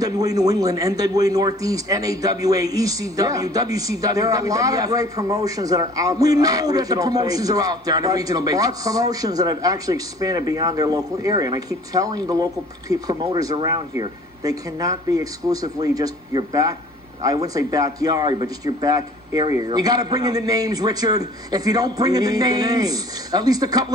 NWA New England, NWA Northeast, NAWA, ECW, WCW, There are a lot of WWF. great promotions that are out there. We know that the promotions are out there on a regional basis. But promotions that have actually expanded beyond their local area. And I keep telling the local promoters around here, they cannot be exclusively just your back, I wouldn't say backyard, but just your back area. You got to bring in the names, Richard. If you don't bring in the names, at least a couple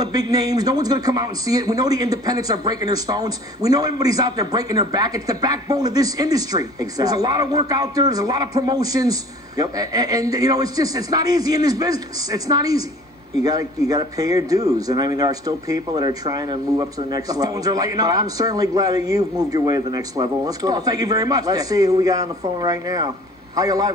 of big names, no one's going to come out and see it. We know the independents are breaking their stones. We know everybody's out there breaking their back. It's the backbone of this industry. Exactly. There's a lot of work out there. There's a lot of promotions. Yep. And you know, it's not easy in this business. It's not easy. You gotta pay your dues, and I mean there are still people that are trying to move up to the next level. The phones are lighting up. But I'm certainly glad that you've moved your way to the next level. Let's go. Well, thank you very much. Let's see who we got on the phone right now. Hi, you're live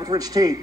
with Rich T.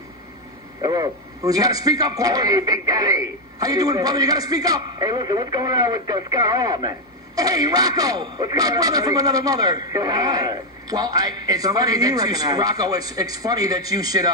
Hello. You got to speak up, caller. Hey, Big Daddy. How you doing, brother? You got to speak up. Hey, listen, what's going on with Scott Hall, man? Hey, Rocco. What's My going on, brother buddy? from another mother. All right. Well, it's funny that you should, Rocco. It's funny that you should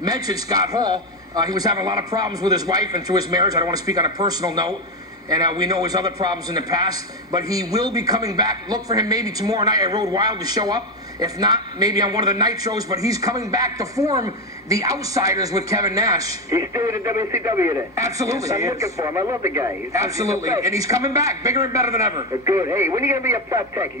mention Scott Hall. He was having a lot of problems with his wife and through his marriage. I don't want to speak on a personal note. And we know his other problems in the past. But he will be coming back. Look for him maybe tomorrow night at Road Wild to show up. If not, maybe on one of the nitros. But he's coming back to form the Outsiders with Kevin Nash. He's still in the WCW then? Absolutely. Yes, I'm looking for him. I love the guy. Absolutely. And he's coming back bigger and better than ever. Good. Hey, when are you going to be a Plat Tech? You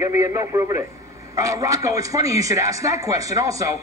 going to be in Milford over there? Rocco, it's funny you should ask that question also.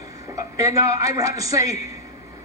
And I would have to say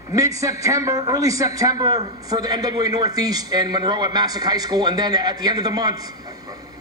mid-September, early September for the NWA Northeast and Monroe at Massac High School, and then at the end of the month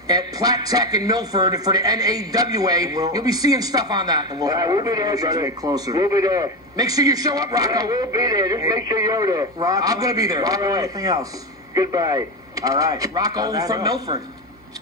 at Platt Tech in Milford for the NAWA. You'll be seeing stuff on that. We'll be there, brother. Get closer. We'll be there. Make sure you show up, Rocco. We'll be there. Just make sure you're there. Rocco, I'm going to be there. All right. Anything else? Goodbye. All right. Rocco from Milford.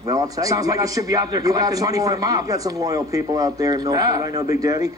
Well, I'll tell you. Sounds like you should be out there collecting money for the mob. You've got some loyal people out there in Milford. Yeah. I know, Big Daddy.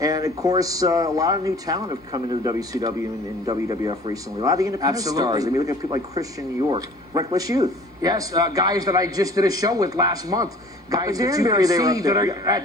And, of course, a lot of new talent have come into the WCW and WWF recently. A lot of the independent stars. I mean, look at people like Christian York, Reckless Youth. Yes, guys that I just did a show with last month. Guys that you can see that are at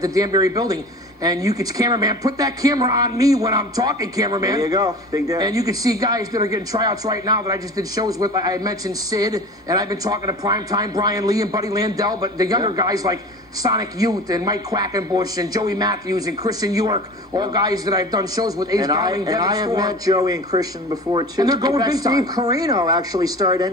the Danbury building. And you could, cameraman, put that camera on me when I'm talking, cameraman. There you go, Big Daddy. And you can see guys that are getting tryouts right now that I just did shows with. I mentioned Sid, and I've been talking to Primetime, Brian Lee and Buddy Landell, but the younger guys like Sonic Youth and Mike Quackenbush and Joey Matthews and Christian York, all guys that I've done shows with. And I have met Joey and Christian before, too. And they're going big time. Steve Carino actually started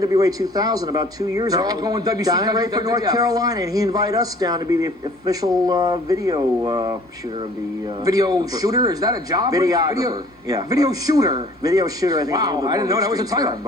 NWA 2000 about 2 years ago. They're all going WCW. Down right for North Carolina, and he invited us down to be the official video shooter of the... video shooter? Is that a job? Videographer. Yeah. Video shooter. Video shooter, I think. Wow, I didn't know that was a title.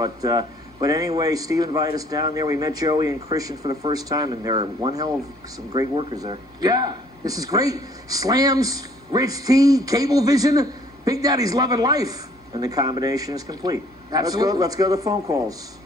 But anyway, Steve invited us down there. We met Joey and Christian for the first time, and they're one hell of some great workers there. Yeah, this is great. Slamz, Rich T, Cablevision, Big Daddy's loving life. And the combination is complete. Absolutely. Let's go to the phone calls.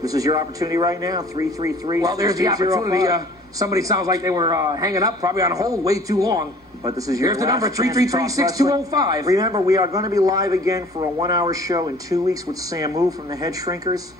This is your opportunity right now, 333. Well, there's the opportunity. Somebody sounds like they were hanging up, probably on hold way too long. But this is your Here's the number, 333-6205. Remember, we are going to be live again for a 1-hour show in 2 weeks with Samu from the Head Shrinkers.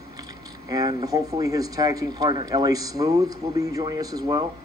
And hopefully his tag team partner, L.A. Smooth, will be joining us as well.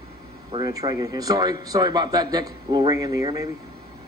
We're going to try to get him. Sorry about that, Dick. A little ring in the ear, maybe?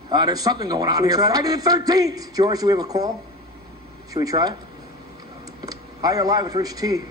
There's something going on here. Friday the 13th. George, do we have a call? Should we try it? Hi, you're live with Rich T.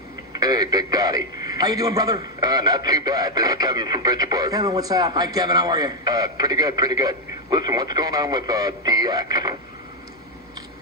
Hey, Big Daddy. How you doing, brother? Not too bad. This is Kevin from Bridgeport. Kevin, what's happening? Hi, Kevin. How are you? Pretty good, pretty good. Listen, what's going on with DX?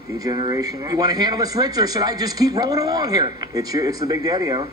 Degeneration. You want to handle this, Rich, or should I just keep rolling along here? It's the Big Daddy hour.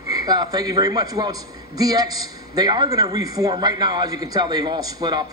Thank you very much. Well, it's DX. They are going to reform. Right now, as you can tell, they've all split up.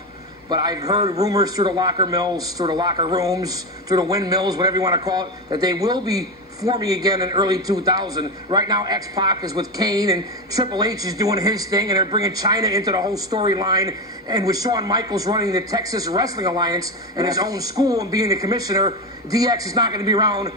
But I've heard rumors through the locker mills, through the locker rooms, through the windmills, whatever you want to call it, that they will be forming again in early 2000. Right now, X-Pac is with Kane, and Triple H is doing his thing, and they're bringing China into the whole storyline. And with Shawn Michaels running the Texas Wrestling Alliance and his own school and being the commissioner, DX is not going to be around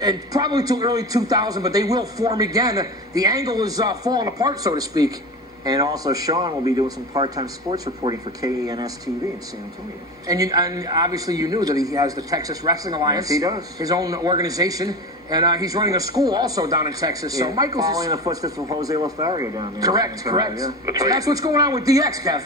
and probably till early 2000, but they will form again. The angle is falling apart, so to speak. And also, Sean will be doing some part-time sports reporting for KENS TV in San Antonio. And obviously you knew that he has the Texas Wrestling Alliance. Yes, he does. His own organization. And he's running a school also down in Texas. Yeah, So Michael's following the footsteps of Jose Lothario down there. Correct. Yeah. That's right. That's what's going on with DX, Kev.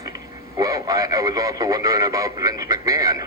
Well, I was also wondering about Vince McMahon.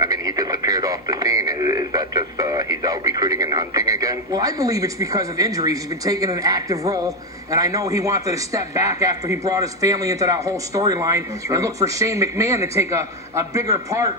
I mean, he disappeared off the scene. Is that just he's out recruiting and hunting again? Well, I believe it's because of injuries. He's been taking an active role, and I know he wanted to step back after he brought his family into that whole storyline. That's right. And look for Shane McMahon to take a bigger part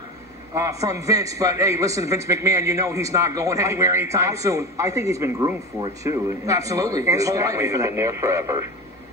from Vince. But, hey, listen, Vince McMahon, you know he's not going anywhere anytime soon. I think he's been groomed for it, too. Absolutely. And His whole life. He's been there forever.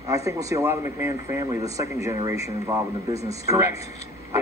I think we'll see a lot of the McMahon family, the second generation, involved in the business. Correct.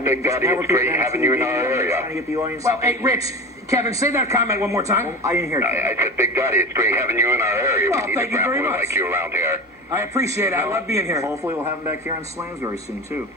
Big Daddy, it's great having you in our area. Trying to get the audience. Well, hey, Rich, Kevin, say that comment one more time. I didn't hear it. I said, Big Daddy, it's great having you in our area. Well, We need thank a you very grappler much. like you around here. I appreciate it. I love being here. Hopefully we'll have him back here on Slamz very soon, too.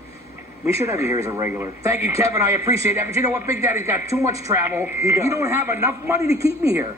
We should have you here as a regular. Thank you, Kevin. I appreciate that. But you know what? Big Daddy's got too much travel. He does. You don't have enough money to keep me here.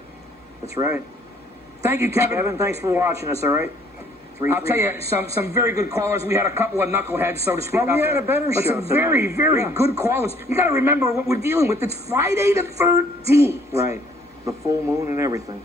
That's right. Thank you, Kevin. Kevin, thanks for watching us, all right? I'll tell you, some very good callers. We had a couple of knuckleheads, so to speak. Well, we out had there. a better but show some tonight. very, very Yeah. good callers. You got to remember what we're dealing with. It's Friday the 13th. Right. The full moon and everything.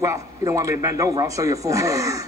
Well, you don't want me to bend over. I'll show you a full moon.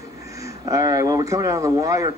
All right, well, we're coming down to the wire.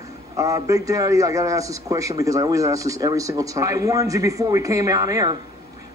Big Daddy, I got to ask this question because I always ask this every single time. I warned you before we came on air.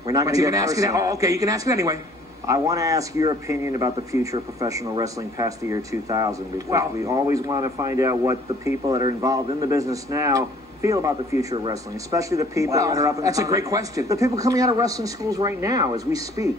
We're not But going you to can get ask it. personal. Oh, okay. You can ask it anyway. I want to ask your opinion about the future of professional wrestling past the year 2000 because Well- we always want to find out what the people that are involved in the business now feel about the future of wrestling, especially the people Well, that are up and that's a coming. great question. The people coming out of wrestling schools right now as we speak.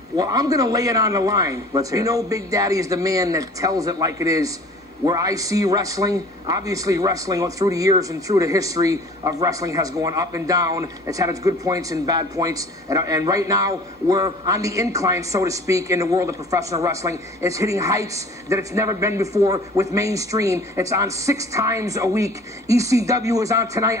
Well, I'm going to lay it on the line. Let's hear You it. know, Big Daddy is the man that tells it like it is. Where I see wrestling, obviously wrestling through the years and through the history of wrestling has gone up and down. It's had its good points and bad points. And right now, we're on the incline, so to speak, in the world of professional wrestling. It's hitting heights that it's never been before with mainstream. It's on 6 times a week. ECW is on tonight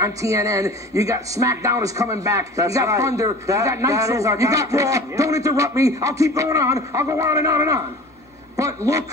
on TNN. You got SmackDown is coming back. That's you got right. Thunder. That you got Nitro. is our You got Raw. competition, yeah. Don't interrupt me. I'll keep going on. I'll go on and on and on. But look,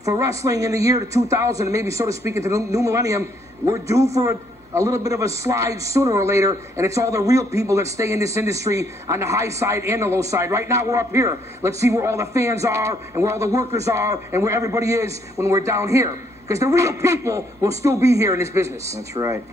for wrestling in the year 2000, and maybe so to speak into the new millennium, we're due for a little bit of a slide sooner or later, and it's all the real people that stay in this industry on the high side and the low side. Right now, we're up here. Let's see where all the fans are and where all the workers are and where everybody is when we're down here. Because the real people will still be here in this business. That's right.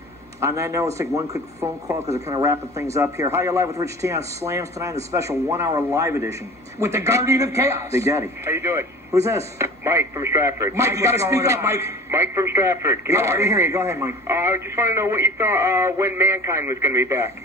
On that note, let's take one quick phone call because we're kind of wrapping things up here. Hi, you're live with Rich T on Slamz tonight, the special 1-hour live edition. With the Guardian of Chaos. Big Daddy. How you doing? Who's this? Mike from Stratford. Mike, you got to what's speak going up, on? Mike. Mike from Stratford. Can No, you I hear didn't me? hear you. Go ahead, Mike. I just want to know what you thought when Mankind was going to be back.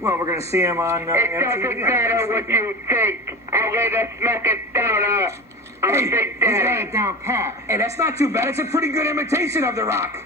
Well, we're going to see him on It doesn't matter what you think. I'm going to smack it down. I'm Hey, Big He's got Daddy. it down pat. Hey, that's not too bad. It's a pretty good imitation of The Rock.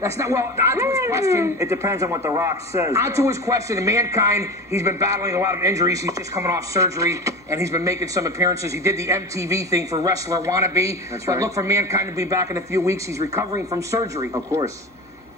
That's not, well, on to his question. It depends on what The Rock says. On to his question, Mankind, he's been battling a lot of injuries. He's just coming off surgery, and he's been making some appearances. He did the MTV thing for Wrestler Wannabe. That's but right. look for Mankind to be back in a few weeks. He's recovering from surgery. Of course.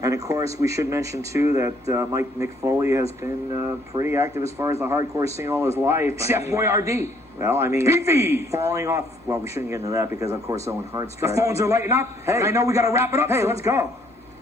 And of course, we should mention too that Nick Foley has been pretty active as far as the hardcore scene all his life. Chef Boyardee. Well, I mean, Beefy. falling off. Well, we shouldn't get into that because, of course, Owen Hart's The tried. phones are lighting up. Hey. And I know we got to wrap it up. Hey, soon. let's go.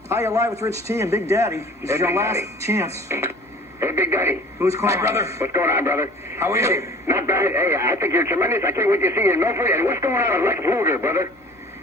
Hi, you're live with Rich T and Big Daddy. This Hey, is your Big last Daddy. chance. Hey, Big Daddy. Who's Hi, calling? brother. What's going on, brother? How are you? Not bad. Hey, I think you're tremendous. I can't wait to see you in Milford. And what's going on with Lex Luger, brother?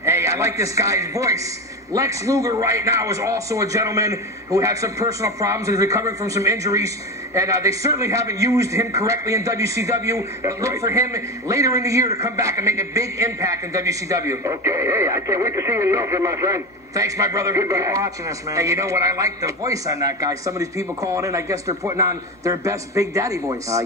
Hey, I like this guy's voice. Lex Luger right now is also a gentleman who had some personal problems and is recovering from some injuries. And they certainly haven't used him correctly in WCW. But look for him later in the year to come back and make a big impact in WCW. Okay, hey, I can't wait to see you in Milford, my friend. Thanks, my brother. Goodbye. Keep watching us, man. Hey, you know what? I like the voice on that guy. Some of these people calling in, I guess they're putting on their best Big Daddy voice. I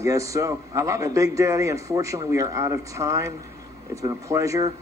guess so. I love it. Big Daddy, unfortunately, we are out of time. It's been a pleasure.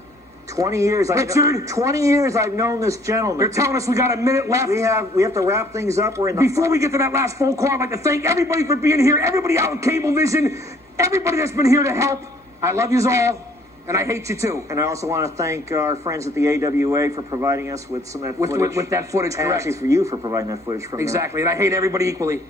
20 years. Richard? 20 years I've known this gentleman. They're telling us we got a minute left. We have to wrap things up. We're in the Before we get to that last phone call, I'd like to thank everybody for being here, everybody out in Cablevision, everybody that's been here to help. I love yous all, and I hate you too. And I also want to thank our friends at the AWA for providing us with some of that footage. With that footage, and correct. actually for you for providing that footage from them. Exactly, and I hate everybody equally.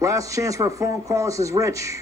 Last chance for a phone call. This is Rich.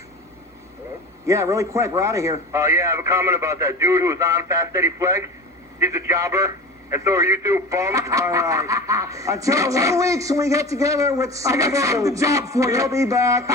Yeah, really quick. We're out of here. Yeah, I have a comment about that dude who was on Fast Eddie Flegg. He's a jobber, and so are you two bums. All right. Until 2 weeks when we get together with I got Slamz. the job for you. We'll be back.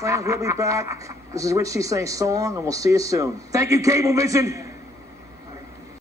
Slamz will be back. This is Rich T saying so long, and we'll see you soon. Thank you, Cablevision.